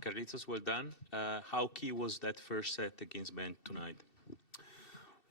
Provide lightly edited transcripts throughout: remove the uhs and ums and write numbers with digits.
Carlitos, well done. How key was that first set against Ben tonight?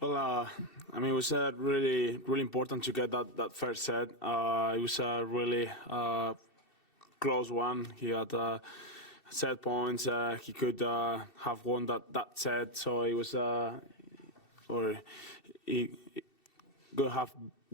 Well, I mean, it was really, really important to get that first set. It was a really close one. He had set points. He could have won that set. So it was, or it could have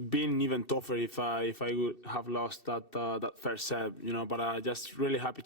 been even tougher if I would have lost that first set. You know, but just really happy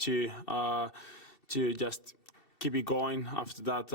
to just keep it going after that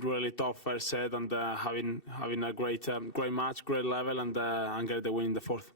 really tough first set and having a great match, great level, and get the win in the fourth.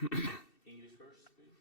English first, please.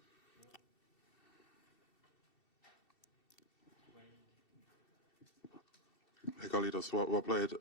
Hey Carlitos, well played.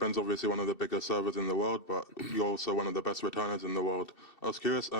Ben's obviously one of the biggest servers in the world, but you're also one of the best returners in the world. I was curious,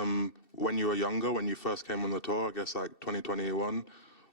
when you were younger, when you first came on the tour, I guess like 2021,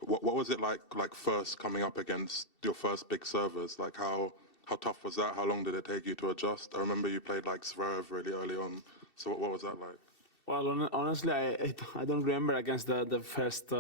what was it like first coming up against your first big servers? Like how tough was that? How long did it take you to adjust? I remember you played like Zverev really early on. So what was that like? Well, honestly, I don't remember against the first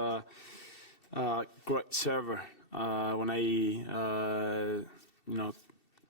great server when I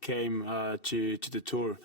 came to the tour.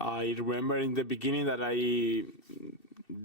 I remember in the beginning that I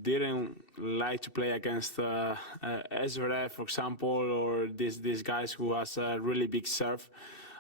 didn't like to play against Zverev, for example, or these guys who has a really big serve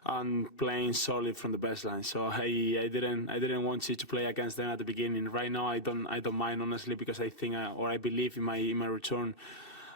and playing solid from the baseline. So I didn't want to play against them at the beginning. Right now I don't mind, honestly, because I think or I believe in my return.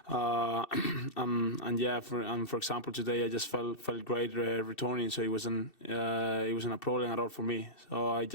And yeah, for example, today I just felt great returning, so it wasn't a problem at all for me. So I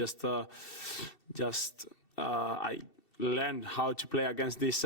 I learned how to play against these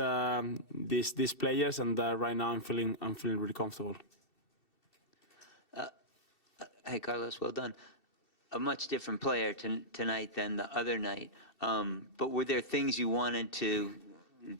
players, and right now I'm feeling really comfortable. Hey Carlos, well done. A much different player tonight than the other night. But were there things you wanted to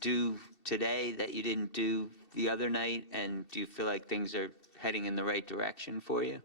do today that you didn't do the other night, and do you feel like things are heading in the right direction for you?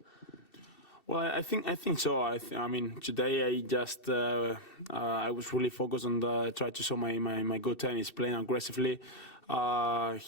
Well, I think so. I mean, today I just I was really focused on try to show my good tennis, playing aggressively,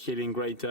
hitting great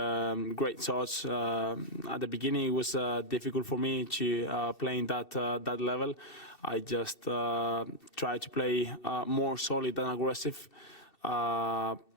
shots. At the beginning, it was difficult for me to play in that level. I just tried to play more solid and aggressive.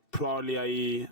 Probably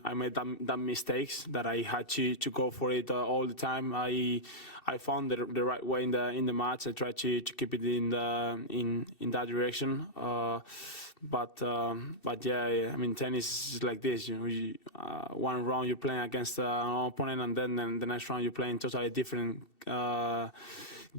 I made that mistakes that I had to go for it all the time. I found the right way in the match. I tried to keep it in that direction. But yeah, I mean, tennis is like this. One round you're playing against an opponent, and then the next round you're playing totally different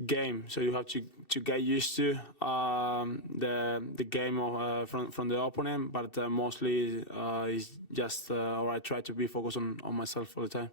game. So you have to get used to the game from the opponent, but mostly is just or I try to be focused on myself all the time.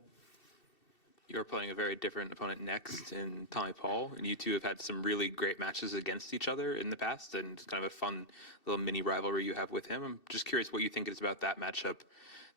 You're playing a very different opponent next in Tommy Paul, and you two have had some really great matches against each other in the past, and it's kind of a fun little mini rivalry you have with him. I'm just curious what you think it is about that matchup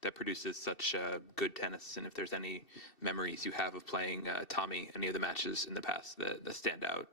that produces such good tennis, and if there's any memories you have of playing Tommy, any of the matches in the past that stand out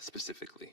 specifically.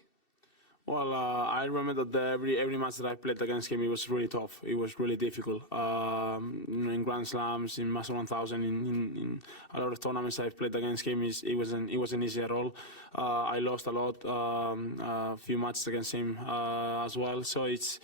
Well, I remember that every match that I played against him, it was really tough. It was really difficult. In Grand Slams, in Master 1000, in a lot of tournaments I've played against him, it wasn't easy at all. I lost a lot, a few matches against him as well. So it's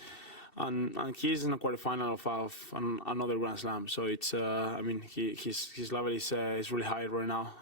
and he's in the quarterfinal of another Grand Slam. So it's I mean his level is really high right now.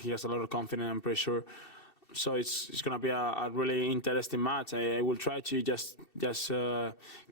He has a lot of confidence, I'm pretty sure. So it's going to be a really interesting match. I will try to just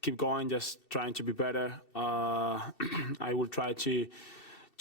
keep going, just trying to be better. I will try to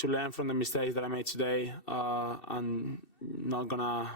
learn from the mistakes that I made today, and not gonna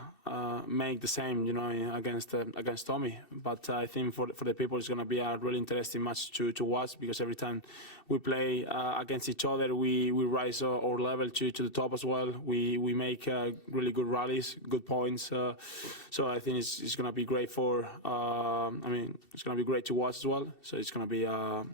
make the same, against Tommy. But I think for the people, it's gonna be a really interesting match to watch, because every time we play against each other, we rise our level to the top as well. We make really good rallies, good points. So I think it's gonna be great it's gonna be great to watch as well. So it's gonna be a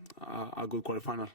good quarterfinal.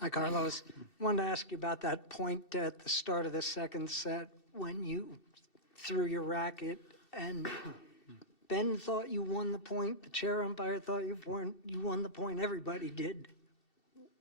Hi, Carlos. I wanted to ask you about that point at the start of the second set when you threw your racket and Ben thought you won the point, the chair umpire thought you won the point, everybody did.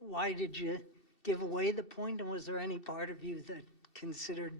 Why did you give away the point, and was there any part of you that considered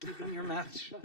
keeping your mouth shut?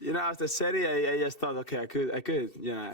You know, after Seri, I just thought, okay, I could,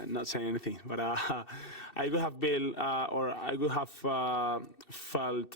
not say anything, but I would have been, or I would have felt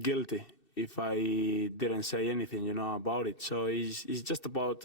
guilty if I didn't say anything, about it. So it's just about,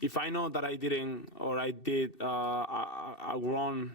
if I know that I didn't, or I did a wrong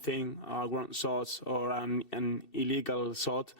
thing, wrong shot, or an illegal shot.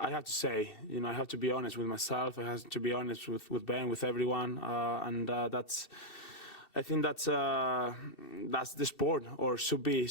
I have to say, I have to be honest with myself. I have to be honest with Ben, with everyone, and I think that's the sport, or should be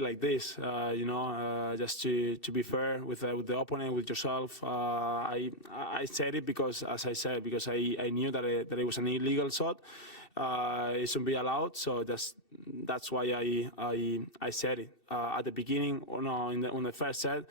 like this. Just to be fair with the opponent, with yourself. I said it because, as I said, because I knew that it was an illegal shot. It shouldn't be allowed. So that's why I said it at the beginning. On the first set.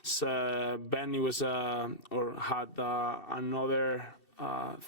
So Ben was or had another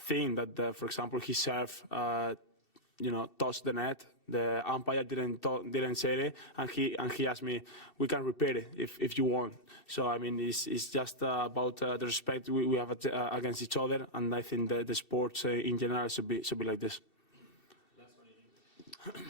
thing that, for example, he served, touched the net. The umpire didn't say it, and he asked me, we can repeat it if you want. So I mean, it's just about the respect we have against each other, and I think the sports in general should be like this.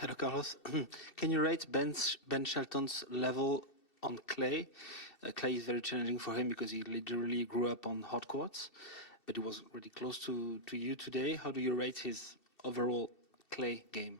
Hello, Carlos. Can you rate Ben Shelton's level on clay? Clay is very challenging for him because he literally grew up on hard courts, but he was really close to you today. How do you rate his overall clay game?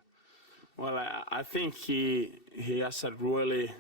Well, I think he has a really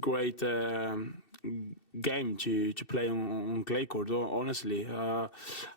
great game to play on clay court. Honestly,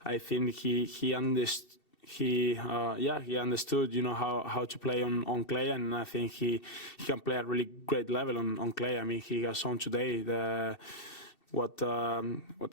I think he understood. He understood, how to play on clay, and I think he can play at a really great level on clay. I mean, he has shown today what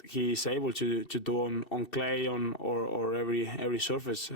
he is able to do on clay or every surface.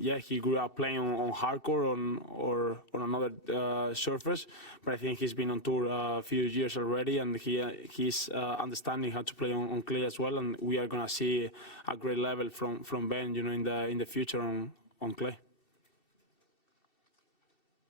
He grew up playing on hardcore or on another surface, but I think he's been on tour a few years already, and he's understanding how to play on clay as well. And we are gonna see a great level from Ben, in the future on clay.